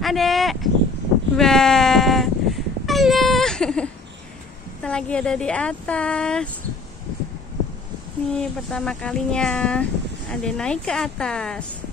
Adek. Wah. Halo. Kita lagi ada di atas. Nih pertama kalinya Adek naik ke atas.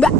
Mbak.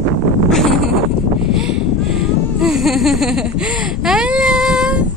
Halo,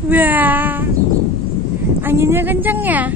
Mbak. Anginnya kencang ya?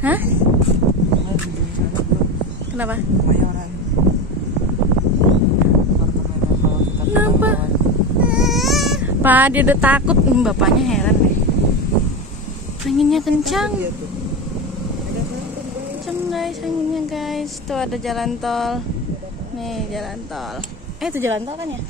Hah? Kenapa? Kenapa? Pak, dia udah takut. Bapaknya heran deh. Anginnya kencang. Kencang guys, anginnya guys. Tuh ada jalan tol. Nih jalan tol. Itu jalan tol kan ya?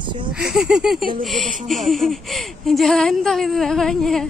Siapa? Jalur bebas hambatan. Jalan tol itu namanya.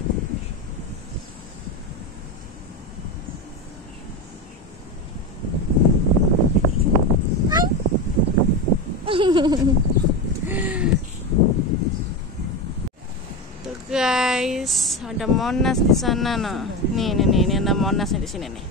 Tuh guys, ada Monas di sana nah. Nih ada Monas di sini nih.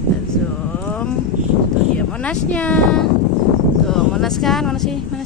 Kita zoom. Tuh dia Monasnya. Tuh Monas kan, mana sih? Mana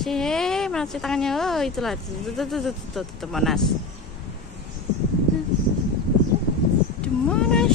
sih tangannya? Oh, itulah. Tuh Monas. Tuh Monas.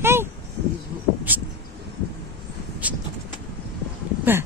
Hey. Bah.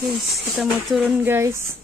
Guys, kita mau turun guys.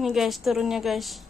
Nih guys, turunnya guys.